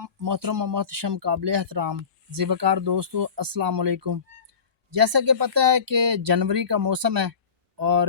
तमाम मोहतरम व मोहतशम काबिल एहतराम ज़िवकार दोस्तों, अस्सलाम वालेकुम। जैसा कि पता है कि जनवरी का मौसम है और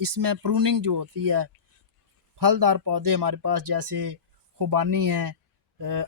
इसमें प्रूनिंग जो होती है, फलदार पौधे हमारे पास जैसे खुबानी है,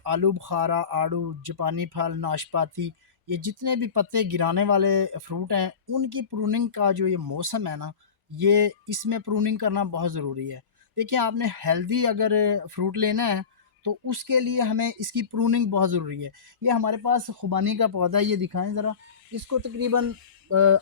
आलू बुखारा, आड़ू, जापानी फल, नाशपाती, ये जितने भी पत्ते गिराने वाले फ्रूट हैं, उनकी प्रूनिंग का जो ये मौसम है ना, ये इसमें प्रूनिंग करना बहुत ज़रूरी है। देखिए, आपने हेल्दी अगर फ्रूट लेना है, तो उसके लिए हमें इसकी प्रूनिंग बहुत ज़रूरी है। ये हमारे पास खुबानी का पौधा है, ये दिखाएँ ज़रा। इसको तकरीबन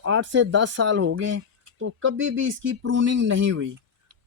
8 से 10 साल हो गए, तो कभी भी इसकी प्रूनिंग नहीं हुई।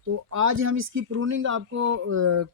तो आज हम इसकी प्रूनिंग आपको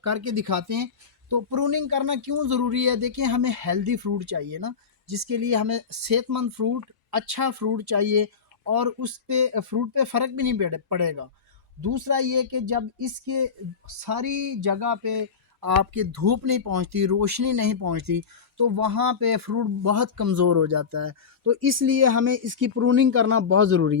करके दिखाते हैं। तो प्रूनिंग करना क्यों ज़रूरी है? देखिए, हमें हेल्दी फ्रूट चाहिए ना, जिसके लिए हमें सेहतमंद फ्रूट, अच्छा फ्रूट चाहिए और उस पे फ्रूट पे फ़र्क भी नहीं पड़ेगा। दूसरा ये कि जब इसके सारी जगह पे आपकी धूप नहीं पहुंचती, रोशनी नहीं पहुंचती, तो वहाँ पे फ्रूट बहुत कमज़ोर हो जाता है। तो इसलिए हमें इसकी प्रूनिंग करना बहुत ज़रूरी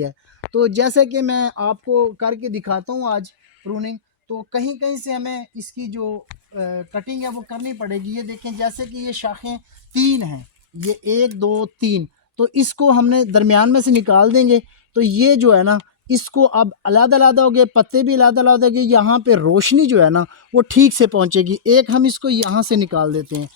है। तो जैसे कि मैं आपको करके दिखाता हूँ आज प्रूनिंग, तो कहीं कहीं से हमें इसकी जो कटिंग है वो करनी पड़ेगी। ये देखें, जैसे कि ये शाखें 3 हैं, ये 1 2 3, तो इसको हमने दरमियान में से निकाल देंगे। तो ये जो है ना, इसको अब अलग-अलग हो गए, पत्ते भी अलग-अलग हो गए, यहाँ पे रोशनी जो है ना वो ठीक से पहुँचेगी। एक हम इसको यहाँ से निकाल देते हैं।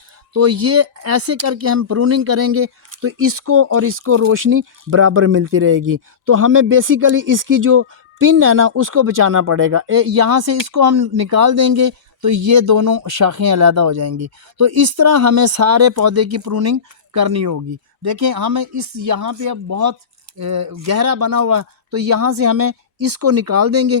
तो ये ऐसे करके हम प्रूनिंग करेंगे, तो इसको और इसको रोशनी बराबर मिलती रहेगी। तो हमें बेसिकली इसकी जो पिन है ना उसको बचाना पड़ेगा। यहाँ से इसको हम निकाल देंगे, तो ये दोनों शाखें अलग हो जाएंगी। तो इस तरह हमें सारे पौधे की प्रूनिंग करनी होगी। देखें, हमें इस यहाँ पे अब बहुत गहरा बना हुआ है, तो यहाँ से हमें इसको निकाल देंगे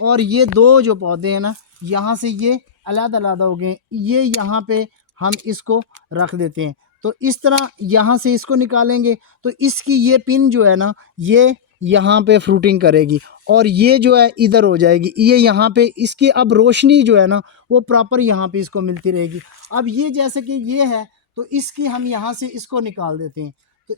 और ये दो जो पौधे हैं ना, यहाँ से ये अलग-अलग हो गए। ये यहाँ पे हम इसको रख देते हैं। तो इस तरह यहाँ से इसको निकालेंगे, तो इसकी ये पिन जो है ना, ये यहाँ पे फ्रूटिंग करेगी और ये जो है इधर हो जाएगी। ये यहाँ पे इसकी अब रोशनी जो है ना वो प्रॉपर यहाँ पे इसको मिलती रहेगी। अब ये जैसे कि ये है, तो इसकी हम यहाँ से इसको निकाल देते हैं। तो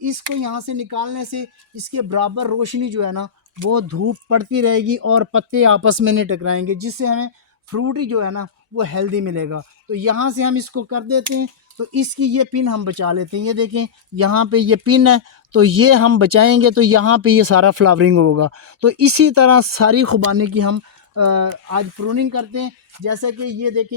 इसको यहाँ से निकालने से इसके बराबर रोशनी जो है ना वो धूप पड़ती रहेगी और पत्ते आपस में नहीं टकराएंगे, जिससे हमें फ्रूट ही जो है ना वो हेल्दी मिलेगा। तो यहाँ से हम इसको कर देते हैं, तो इसकी ये पिन हम बचा लेते हैं। ये देखें, यहाँ पे ये पिन है, तो ये हम बचाएंगे, तो यहाँ पे ये सारा फ्लावरिंग होगा। तो इसी तरह सारी खुबानी की हम आज प्रूनिंग करते हैं। जैसे कि ये देखें,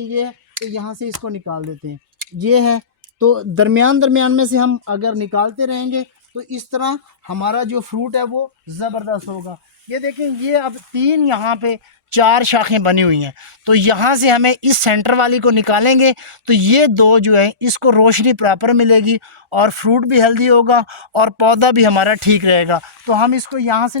ये है, तो यहाँ से इसको निकाल देते हैं। ये है, तो दरमियान दरमियान में से हम अगर निकालते रहेंगे, तो इस तरह हमारा जो फ्रूट है वो ज़बरदस्त होगा। ये देखें, ये अब 3 यहाँ पे 4 शाखें बनी हुई हैं, तो यहाँ से हमें इस सेंटर वाली को निकालेंगे, तो ये दो जो है इसको रोशनी प्रॉपर मिलेगी और फ्रूट भी हेल्दी होगा और पौधा भी हमारा ठीक रहेगा। तो हम इसको यहाँ से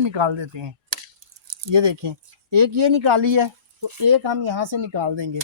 निकाल देते हैं। ये देखें, एक ये निकाली है, तो एक हम यहाँ से निकाल देंगे।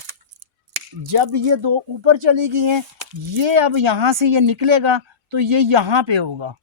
जब ये दो ऊपर चली गई हैं, ये अब यहाँ से ये निकलेगा, तो ये यहाँ पे होगा,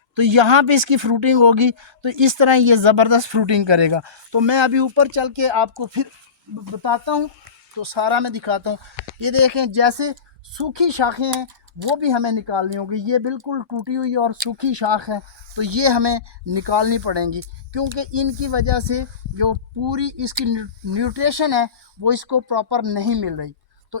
तो यहाँ पे इसकी फ्रूटिंग होगी। तो इस तरह ये ज़बरदस्त फ्रूटिंग करेगा। तो मैं अभी ऊपर चल के आपको फिर बताता हूँ, तो सारा मैं दिखाता हूँ। ये देखें, जैसे सूखी शाखें हैं वो भी हमें निकालनी होगी। ये बिल्कुल टूटी हुई और सूखी शाख है, तो ये हमें निकालनी पड़ेंगी, क्योंकि इनकी वजह से जो पूरी इसकी न्यूट्रिशन है वो इसको प्रॉपर नहीं मिल रही। तो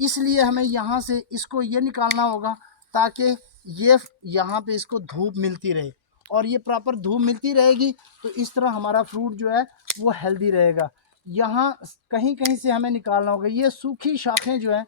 इसलिए हमें यहाँ से इसको ये निकालना होगा, ताकि ये यहाँ पे इसको धूप मिलती रहे और ये प्रॉपर धूप मिलती रहेगी, तो इस तरह हमारा फ्रूट जो है वो हेल्दी रहेगा। यहाँ कहीं कहीं से हमें निकालना होगा। ये सूखी शाखें जो हैं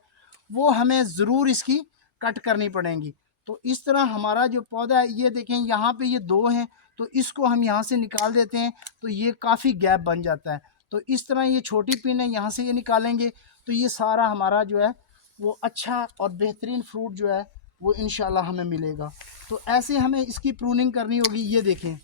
वो हमें ज़रूर इसकी कट करनी पड़ेंगी। तो इस तरह हमारा जो पौधा है, ये देखें, यहाँ पे ये दो हैं, तो इसको हम यहाँ से निकाल देते हैं, तो ये काफ़ी गैप बन जाता है। तो इस तरह ये छोटी पिन है, यहाँ से ये निकालेंगे, तो ये सारा हमारा जो है वो अच्छा और बेहतरीन फ्रूट जो है वो इंशाल्लाह हमें मिलेगा। तो ऐसे हमें इसकी प्रूनिंग करनी होगी। ये देखें,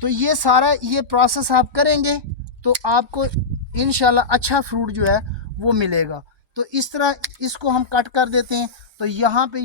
तो ये सारा ये प्रोसेस आप करेंगे, तो आपको इंशाल्लाह अच्छा फ्रूट जो है वो मिलेगा। तो इस तरह इसको हम कट कर देते हैं। तो यहाँ पे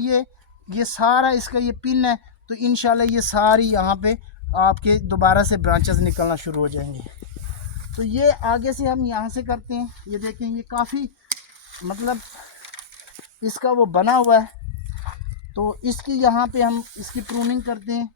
ये सारा इसका ये पिन है, तो इंशाल्लाह ये सारी यहाँ पे आपके दोबारा से ब्रांचेस निकलना शुरू हो जाएंगे। तो ये आगे से हम यहाँ से करते हैं। ये देखें, ये काफ़ी मतलब इसका वो बना हुआ है, तो इसकी यहाँ पे हम इसकी प्रूनिंग करते हैं,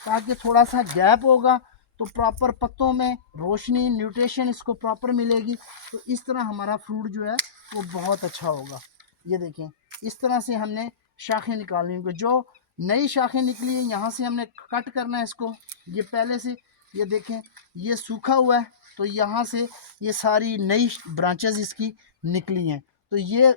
ताकि थोड़ा सा गैप होगा तो प्रॉपर पत्तों में रोशनी, न्यूट्रिशन इसको प्रॉपर मिलेगी। तो इस तरह हमारा फ्रूट जो है वो बहुत अच्छा होगा। ये देखें, इस तरह से हमने शाखें निकालनी होंगी। जो नई शाखें निकली हैं यहाँ से हमने कट करना है इसको। ये पहले से ये देखें, ये सूखा हुआ है, तो यहाँ से ये सारी नई ब्रांचेस इसकी निकली हैं, तो ये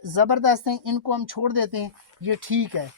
ज़बरदस्त हैं, इनको हम छोड़ देते हैं, ये ठीक है।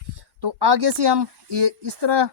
तो आगे से हम ये इस तरह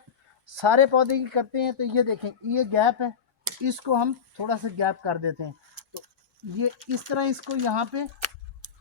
सारे पौधे की करते हैं। तो ये देखें, ये गैप है, इसको हम थोड़ा सा गैप कर देते हैं। तो ये इस तरह इसको यहाँ पे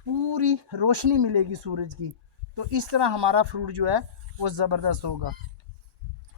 पूरी रोशनी मिलेगी सूरज की, तो इस तरह हमारा फ्रूट जो है वो ज़बरदस्त होगा।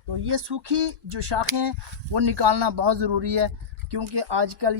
तो ये सूखी जो शाखें हैं वो निकालना बहुत ज़रूरी है, क्योंकि आजकल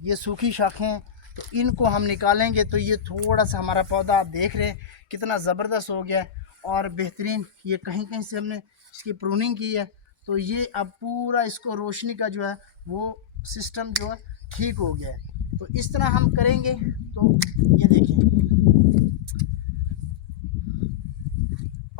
ये सूखी शाखें हैं, तो इनको हम निकालेंगे तो ये थोड़ा सा हमारा पौधा आप देख रहे हैं कितना ज़बरदस्त हो गया है और बेहतरीन। ये कहीं कहीं से हमने इसकी प्रूनिंग की है, तो ये अब पूरा इसको रोशनी का जो है वो सिस्टम जो है ठीक हो गया है। तो इस तरह हम करेंगे। तो ये देखिए,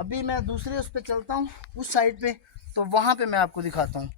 अभी मैं दूसरे उस पर चलता हूँ, उस साइड पे, तो वहाँ पे मैं आपको दिखाता हूँ।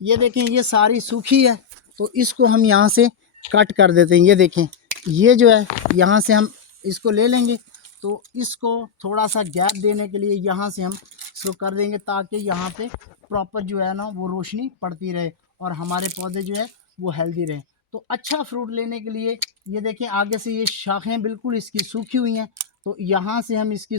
ये देखें, ये सारी सूखी है, तो इसको हम यहाँ से कट कर देते हैं। ये देखें, ये जो है यहाँ से हम इसको ले लेंगे, तो इसको थोड़ा सा गैप देने के लिए यहाँ से हम इसको कर देंगे, ताकि यहाँ पे प्रॉपर जो है ना वो रोशनी पड़ती रहे और हमारे पौधे जो है वो हेल्दी रहे। तो अच्छा फ्रूट लेने के लिए ये देखें, आगे से ये शाखें बिल्कुल इसकी सूखी हुई हैं, तो यहाँ से हम इसकी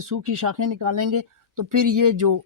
सूखी शाखें निकालेंगे, तो फिर ये जो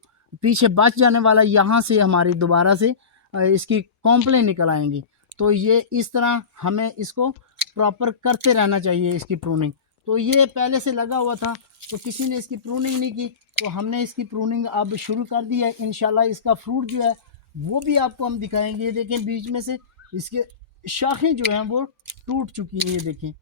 पीछे बच जाने वाला यहाँ से हमारी दोबारा से इसकी कॉम्प्लेन निकल आएंगी। तो ये इस तरह हमें इसको प्रॉपर करते रहना चाहिए, इसकी प्रूनिंग। तो ये पहले से लगा हुआ था, तो किसी ने इसकी प्रूनिंग नहीं की, तो हमने इसकी प्रूनिंग अब शुरू कर दी है। इंशाल्लाह इसका फ्रूट जो है वो भी आपको हम दिखाएंगे। ये देखें, बीच में से इसके शाखें जो हैं वो टूट चुकी हैं। ये देखें,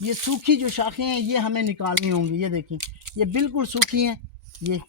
ये सूखी जो शाखें हैं ये हमें निकालनी होंगी। ये देखें, ये बिल्कुल सूखी हैं ये,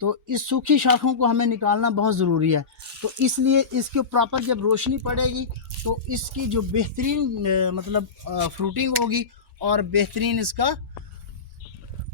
तो इस सूखी शाखों को हमें निकालना बहुत ज़रूरी है। तो इसलिए इसके प्रॉपर जब रोशनी पड़ेगी तो इसकी जो बेहतरीन मतलब फ्रूटिंग होगी और बेहतरीन इसका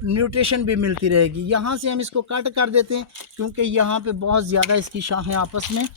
न्यूट्रिशन भी मिलती रहेगी। यहाँ से हम इसको कट कर देते हैं, क्योंकि यहाँ पे बहुत ज़्यादा इसकी शाखें आपस में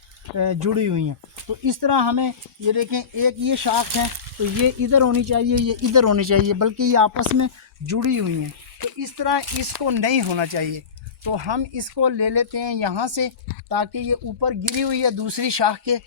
जुड़ी हुई हैं। तो इस तरह हमें ये देखें, एक ये शाख है तो ये इधर होनी चाहिए, ये इधर होनी चाहिए, बल्कि ये आपस में जुड़ी हुई हैं। तो इस तरह इसको नहीं होना चाहिए। तो हम इसको ले लेते हैं यहाँ से, ताकि ये ऊपर गिरी हुई है दूसरी शाख के,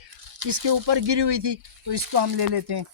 इसके ऊपर गिरी हुई थी, तो इसको हम ले लेते हैं।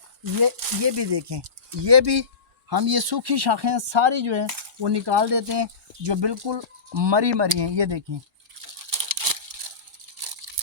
ये भी देखें, ये भी हम ये सूखी शाखें सारी जो है वो निकाल देते हैं, जो बिल्कुल मरी मरी हैं। ये देखें,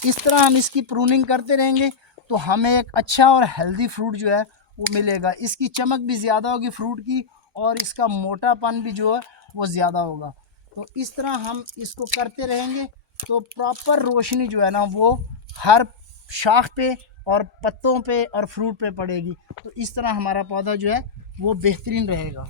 इस तरह हम इसकी प्रूनिंग करते रहेंगे तो हमें एक अच्छा और हेल्दी फ्रूट जो है वो मिलेगा। इसकी चमक भी ज़्यादा होगी फ्रूट की, और इसका मोटापन भी जो है वो ज़्यादा होगा। तो इस तरह हम इसको करते रहेंगे तो प्रॉपर रोशनी जो है ना वो हर शाख पे और पत्तों पे और फ्रूट पे पड़ेगी। तो इस तरह हमारा पौधा जो है वो बेहतरीन रहेगा।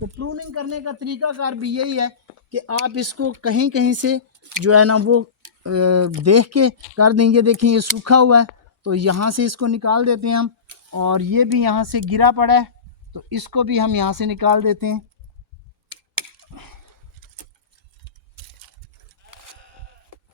तो प्रूनिंग करने का तरीकाकार भी यही है कि आप इसको कहीं कहीं से जो है ना वो देख के कर देंगे। देखिए, ये सूखा हुआ है, तो यहाँ से इसको निकाल देते हैं हम, और ये भी यहाँ से गिरा पड़ा है, तो इसको भी हम यहाँ से निकाल देते हैं।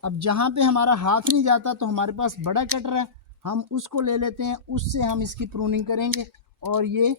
अब जहाँ पे हमारा हाथ नहीं जाता तो हमारे पास बड़ा कटर है, हम उसको ले लेते हैं, उससे हम इसकी प्रूनिंग करेंगे और ये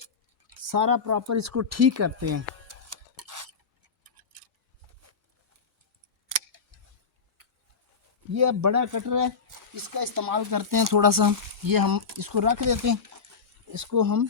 सारा प्रॉपर इसको ठीक करते हैं। ये अब बड़ा कटर है, इसका इस्तेमाल करते हैं थोड़ा सा। ये हम इसको रख देते हैं, इसको हम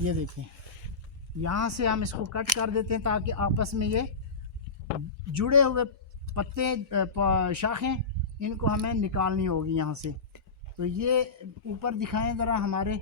ये देखें, यहाँ से हम इसको कट कर देते हैं, ताकि आपस में ये जुड़े हुए पत्ते शाखें इनको हमें निकालनी होगी यहाँ से। तो ये ऊपर दिखाएं ज़रा, हमारे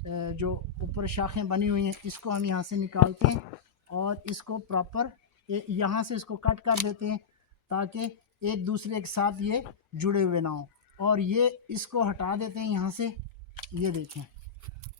जो ऊपर शाखें बनी हुई हैं इसको हम यहाँ से निकालते हैं और इसको प्रॉपर यहाँ से इसको कट कर देते हैं, ताकि एक दूसरे के साथ ये जुड़े हुए ना हो। और ये इसको हटा देते हैं यहाँ से। ये देखें,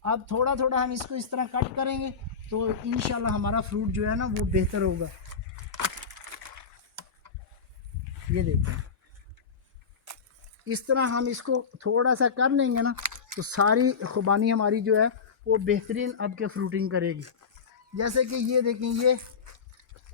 अब थोड़ा थोड़ा हम इसको इस तरह कट करेंगे तो इंशाल्लाह हमारा फ्रूट जो है ना वो बेहतर होगा। ये देखें, इस तरह हम इसको थोड़ा सा कर लेंगे ना तो सारी खुबानी हमारी जो है वो बेहतरीन अब के फ्रूटिंग करेगी। जैसे कि ये देखें, ये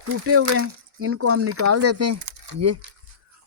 टूटे हुए हैं, इनको हम निकाल देते हैं ये,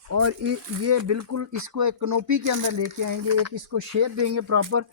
और ये बिल्कुल इसको एक कनोपी के अंदर लेके आएंगे, एक इसको शेप देंगे प्रॉपर,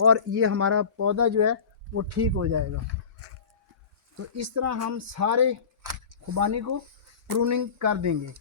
और ये हमारा पौधा जो है वो ठीक हो जाएगा। तो इस तरह हम सारे खुबानी को प्रूनिंग कर देंगे।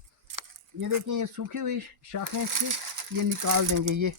ये देखें, ये सूखी हुई शाखें इसकी ये निकाल देंगे। ये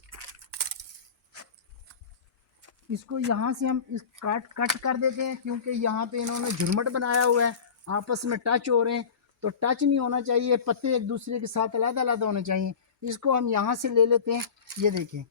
इसको यहाँ से हम इस कट कर देते हैं, क्योंकि यहाँ पे इन्होंने झुरमट बनाया हुआ है, आपस में टच हो रहे हैं, तो टच नहीं होना चाहिए, पत्ते एक दूसरे के साथ अलग अलग होने चाहिए। इसको हम यहाँ से ले लेते हैं। ये देखें,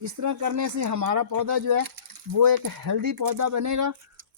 इस तरह करने से हमारा पौधा जो है वो एक हेल्दी पौधा बनेगा,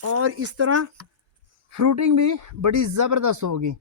और इस तरह फ्रूटिंग भी बड़ी ज़बरदस्त होगी।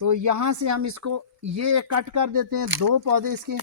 तो यहाँ से हम इसको ये कट कर देते हैं। 2 पौधे इसके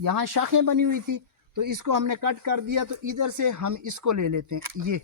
यहाँ शाखें बनी हुई थी, तो इसको हमने कट कर दिया, तो इधर से हम इसको ले लेते हैं ये,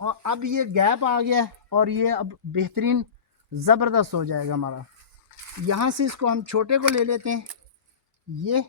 और अब ये गैप आ गया है, और ये अब बेहतरीन ज़बरदस्त हो जाएगा हमारा। यहाँ से इसको हम छोटे को ले लेते हैं। ये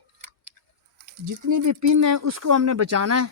जितनी भी पिन है उसको हमने बचाना है,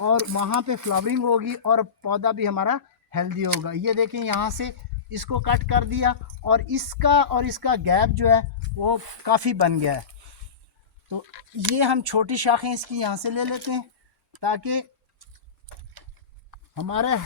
और वहाँ पे फ्लावरिंग होगी और पौधा भी हमारा हेल्दी होगा। ये देखें, यहाँ से इसको कट कर दिया, और इसका गैप जो है वो काफ़ी बन गया है। तो ये हम छोटी शाखें इसकी यहाँ से ले लेते हैं, ताकि हमारा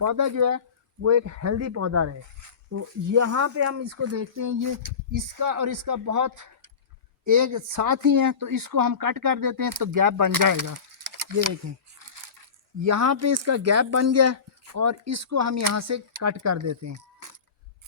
पौधा जो है वो एक हेल्दी पौधा रहे। तो यहाँ पे हम इसको देखते हैं, ये इसका और इसका बहुत एक साथ ही हैं, तो इसको हम कट कर देते हैं, तो गैप बन जाएगा। ये देखें, यहाँ पे इसका गैप बन गया, और इसको हम यहाँ से कट कर देते हैं।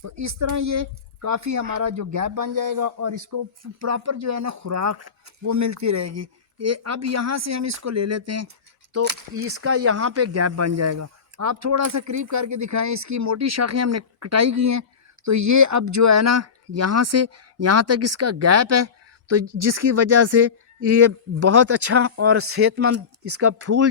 तो इस तरह ये काफ़ी हमारा जो गैप बन जाएगा, और इसको प्रॉपर जो है ना खुराक वो मिलती रहेगी। ये अब यहाँ से हम इसको ले लेते हैं, तो इसका यहाँ पे गैप बन जाएगा। आप थोड़ा सा करीब करके दिखाएं, इसकी मोटी शाखें हमने कटाई की हैं, तो ये अब जो है ना यहाँ से यहाँ तक इसका गैप है, तो जिसकी वजह से ये बहुत अच्छा और सेहतमंद इसका फूल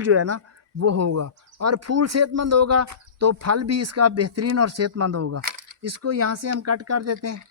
जो है ना वो होगा, और फूल सेहतमंद होगा तो फल भी इसका बेहतरीन और सेहतमंद होगा। इसको यहाँ से हम कट कर देते हैं।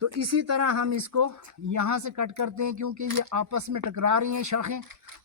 तो इसी तरह हम इसको यहाँ से कट करते हैं, क्योंकि ये आपस में टकरा रही हैं शाखें,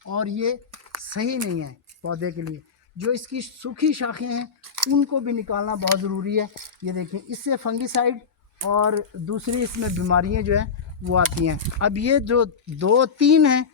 और ये सही नहीं है पौधे के लिए। जो इसकी सूखी शाखें हैं उनको भी निकालना बहुत ज़रूरी है। ये देखें, इससे फंगिसाइड और दूसरी इसमें बीमारियां जो है वो आती हैं। अब ये जो 2-3 हैं,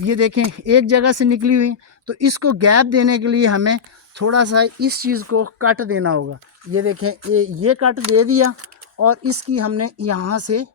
ये देखें एक जगह से निकली हुई, तो इसको गैप देने के लिए हमें थोड़ा सा इस चीज़ को कट देना होगा। ये देखें, ये कट दे दिया, और इसकी हमने यहाँ से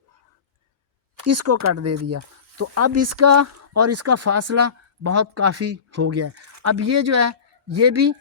इसको कट दे दिया, तो अब इसका और इसका फासला बहुत काफ़ी हो गया है। अब ये जो है ये भी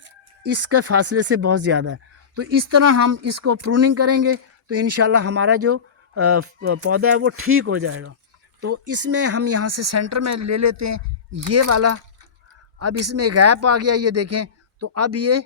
इसके फासले से बहुत ज़्यादा है। तो इस तरह हम इसको प्रूनिंग करेंगे, तो इंशाल्लाह हमारा जो पौधा है वो ठीक हो जाएगा। तो इसमें हम यहाँ से सेंटर में ले लेते हैं ये वाला। अब इसमें गैप आ गया, ये देखें, तो अब ये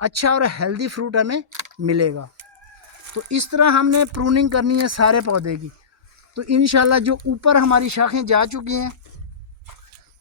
अच्छा और हेल्दी फ्रूट हमें मिलेगा। तो इस तरह हमने प्रूनिंग करनी है सारे पौधे की। तो इंशाल्लाह जो ऊपर हमारी शाखें जा चुकी हैं,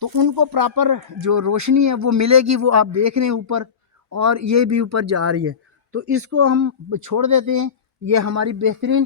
तो उनको प्रॉपर जो रोशनी है वो मिलेगी, वो आप देख रहे हैं ऊपर, और ये भी ऊपर जा रही है। तो इसको हम छोड़ देते हैं, ये हमारी बेहतरीन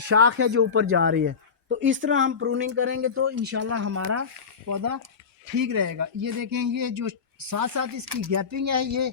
शाख है जो ऊपर जा रही है। तो इस तरह हम प्रूनिंग करेंगे तो इंशाल्लाह हमारा पौधा ठीक रहेगा। ये देखें, ये जो साथ साथ इसकी गैपिंग है, ये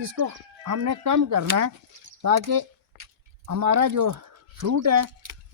इसको हमने कम करना है, ताकि हमारा जो फ्रूट है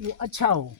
वो अच्छा हो।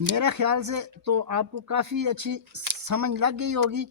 मेरा ख्याल से तो आपको काफ़ी अच्छी समझ लग गई होगी।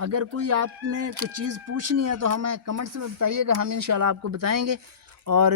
अगर कोई आपने कुछ चीज़ पूछनी है तो हमें कमेंट्स में बताइएगा, हम इंशाल्लाह आपको बताएंगे। और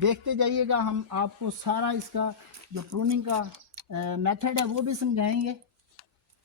देखते जाइएगा, हम आपको सारा इसका जो प्रूनिंग का मेथड है वो भी समझाएंगे।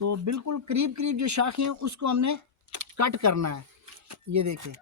तो बिल्कुल करीब करीब जो शाखें हैं उसको हमने कट करना है। ये देखिए,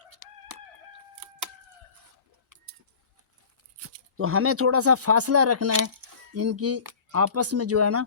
तो हमें थोड़ा सा फासला रखना है, इनकी आपस में जो है ना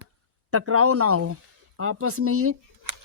टकराव ना हो, आपस में ये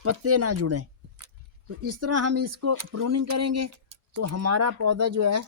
पत्ते ना जुड़ें। तो इस तरह हम इसको प्रूनिंग करेंगे तो हमारा पौधा जो है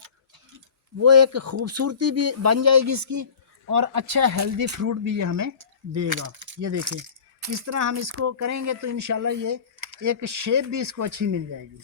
वो एक खूबसूरती भी बन जाएगी इसकी, और अच्छा हेल्दी फ्रूट भी ये हमें देगा। ये देखिए, इस तरह हम इसको करेंगे तो इंशाल्लाह ये एक शेप भी इसको अच्छी मिल जाएगी।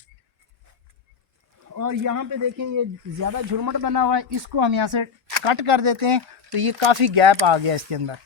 और यहाँ पे देखें ये ज़्यादा झुरमट बना हुआ है, इसको हम यहाँ से कट कर देते हैं तो ये काफ़ी गैप आ गया इसके अंदर।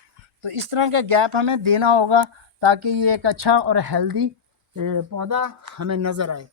तो इस तरह का गैप हमें देना होगा ताकि ये एक अच्छा और हेल्दी पौधा हमें नज़र आए,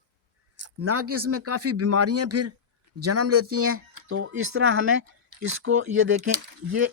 ना कि इसमें काफ़ी बीमारियां फिर जन्म लेती हैं। तो इस तरह हमें इसको ये देखें, ये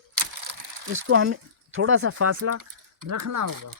इसको हमें थोड़ा सा फासला रखना होगा।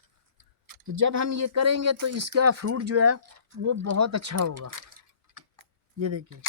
तो जब हम ये करेंगे तो इसका फ्रूट जो है वो बहुत अच्छा होगा। ये देखिए,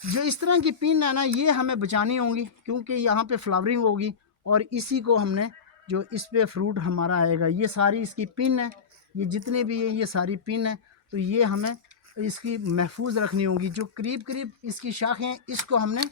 जो इस तरह की पिन है ना, ये हमें बचानी होंगी क्योंकि यहाँ पे फ्लावरिंग होगी और इसी को हमने जो इस पे फ्रूट हमारा आएगा, ये सारी इसकी पिन है, ये जितने भी है ये सारी पिन है। तो ये हमें इसकी महफूज रखनी होगी। जो करीब करीब इसकी शाखें हैं इसको हमने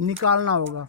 निकालना होगा।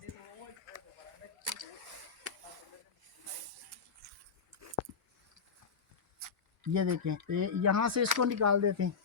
ये देखें, यहाँ से इसको निकाल देते हैं।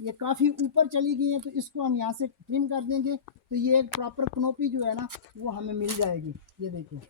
ये काफ़ी ऊपर चली गई है तो इसको हम यहाँ से ट्रिम कर देंगे तो ये एक प्रॉपर कनोपी जो है ना वो हमें मिल जाएगी। ये देखिए,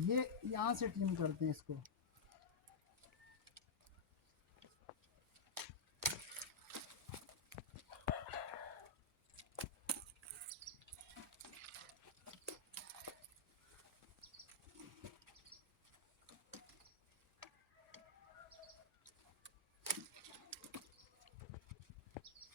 ये यहाँ से ट्रिम करते हैं इसको।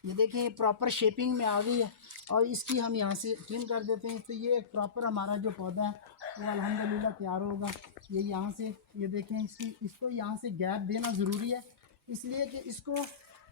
ये देखिए, ये प्रॉपर शेपिंग में आ गई है और इसकी हम यहाँ से ट्रिम कर देते हैं। तो ये एक प्रॉपर हमारा जो पौधा है वो अल्हम्दुलिल्लाह तैयार होगा। ये यहाँ से, ये देखें, इसको यहाँ से गैप देना ज़रूरी है इसलिए कि इसको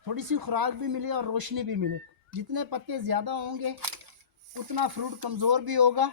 थोड़ी सी खुराक भी मिले और रोशनी भी मिले। जितने पत्ते ज़्यादा होंगे उतना फ्रूट कमज़ोर भी होगा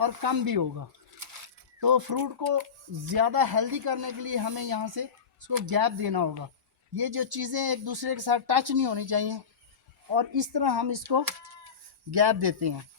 और कम भी होगा। तो फ्रूट को ज़्यादा हेल्दी करने के लिए हमें यहाँ से इसको गैप देना होगा। ये जो चीज़ें एक दूसरे के साथ टच नहीं होनी चाहिए और इस तरह हम इसको गैप देते हैं।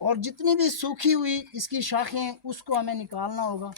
और जितनी भी सूखी हुई इसकी शाखें हैं उसको हमें निकालना होगा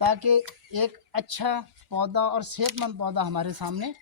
ताकि एक अच्छा पौधा और सेहतमंद पौधा हमारे सामने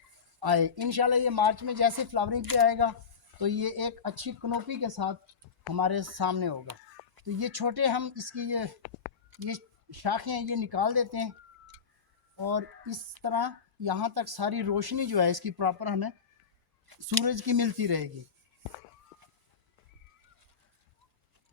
आए। इंशाल्लाह ये मार्च में जैसे फ्लावरिंग पे आएगा तो ये एक अच्छी कनोपी के साथ हमारे सामने होगा। तो ये छोटे हम इसकी ये शाखें हैं ये निकाल देते हैं और इस तरह यहाँ तक सारी रोशनी जो है इसकी प्रॉपर हमें सूरज की मिलती रहेगी।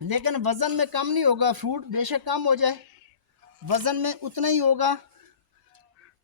लेकिन वज़न में कम नहीं होगा, फ्रूट बेशक कम हो जाए वज़न में उतना ही होगा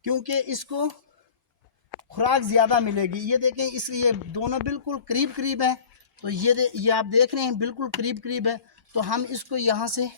क्योंकि इसको खुराक ज़्यादा मिलेगी। ये देखें, इस ये दोनों बिल्कुल करीब करीब है। तो ये आप देख रहे हैं बिल्कुल करीब करीब है। तो हम इसको यहाँ से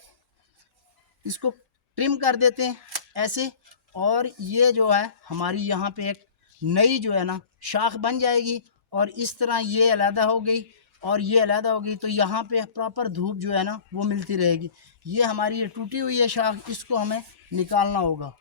इसको ट्रिम कर देते हैं ऐसे, और ये जो है हमारी यहाँ पे एक नई जो है ना शाख बन जाएगी और इस तरह ये अलहदा हो गई और ये अलहदा हो गई। तो यहाँ पे प्रॉपर धूप जो है ना वो मिलती रहेगी। ये हमारी ये टूटी हुई है शाख, इसको हमें निकालना होगा।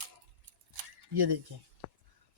ये देखिए,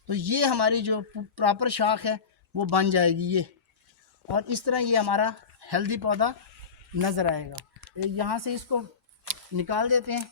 तो ये हमारी जो प्रॉपर शाख है वो बन जाएगी ये, और इस तरह ये हमारा हेल्दी पौधा नज़र आएगा। यहाँ से इसको निकाल देते हैं,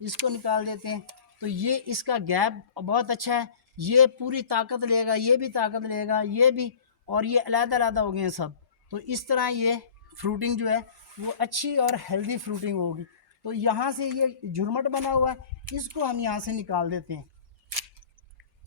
इसको निकाल देते हैं। तो ये इसका गैप बहुत अच्छा है, ये पूरी ताकत लेगा, ये भी ताकत लेगा, ये भी, और ये अलग-अलग हो गए हैं सब। तो इस तरह ये फ्रूटिंग जो है वो अच्छी और हेल्दी फ्रूटिंग होगी। तो यहाँ से ये झुरमट बना हुआ है, इसको हम यहाँ से निकाल देते हैं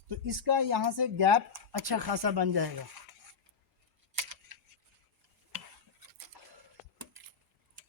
तो इसका यहाँ से गैप अच्छा खासा बन जाएगा।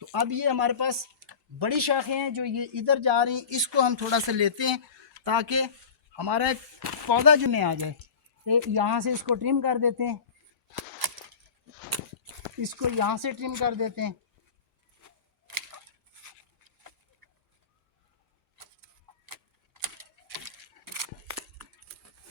तो अब ये हमारे पास बड़ी शाखें हैं जो ये इधर जा रही हैं, इसको हम थोड़ा सा लेते हैं ताकि हमारा पौधा जो में आ जाए। तो यहाँ से इसको ट्रिम कर देते हैं, इसको यहाँ से ट्रिम कर देते हैं।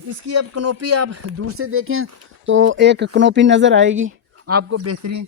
इसकी अब कनोपी आप दूर से देखें तो एक कनोपी नज़र आएगी आपको बेहतरीन,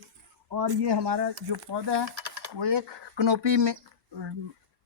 और ये हमारा जो पौधा है वो एक कनोपी में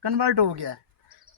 कन्वर्ट हो गया है।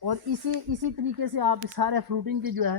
और इसी तरीके से आप सारे फ्रूटिंग की जो है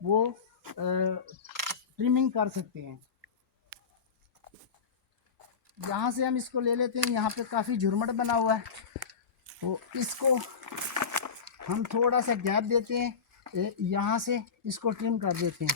वो ट्रिमिंग कर सकते हैं। यहाँ से हम इसको ले लेते हैं, यहाँ पे काफ़ी झुरमट बना हुआ है तो इसको हम थोड़ा सा गैप देते हैं, यहाँ से इसको ट्रिम कर देते हैं।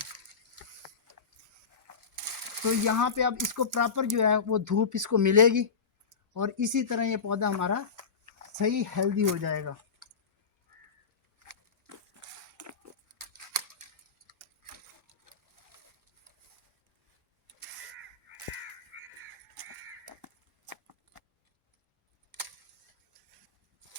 तो यहाँ पे अब इसको प्रॉपर जो है वो धूप इसको मिलेगी और इसी तरह ये पौधा हमारा सही हेल्दी हो जाएगा।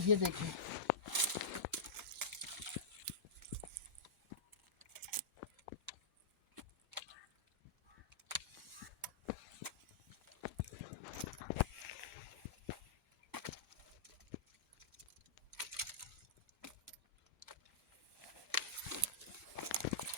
ये देखिए,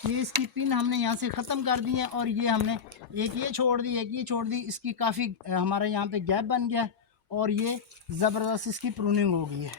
ये इसकी पिन हमने यहाँ से ख़त्म कर दी है और ये हमने एक ये छोड़ दी, एक ये छोड़ दी। इसकी काफ़ी हमारे यहाँ पे गैप बन गया और ये ज़बरदस्त इसकी प्रूनिंग हो गई है।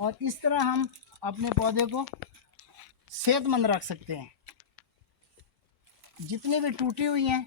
और इस तरह हम अपने पौधे को सेहतमंद रख सकते हैं। जितनी भी टूटी हुई हैं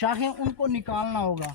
शाखें उनको निकालना होगा।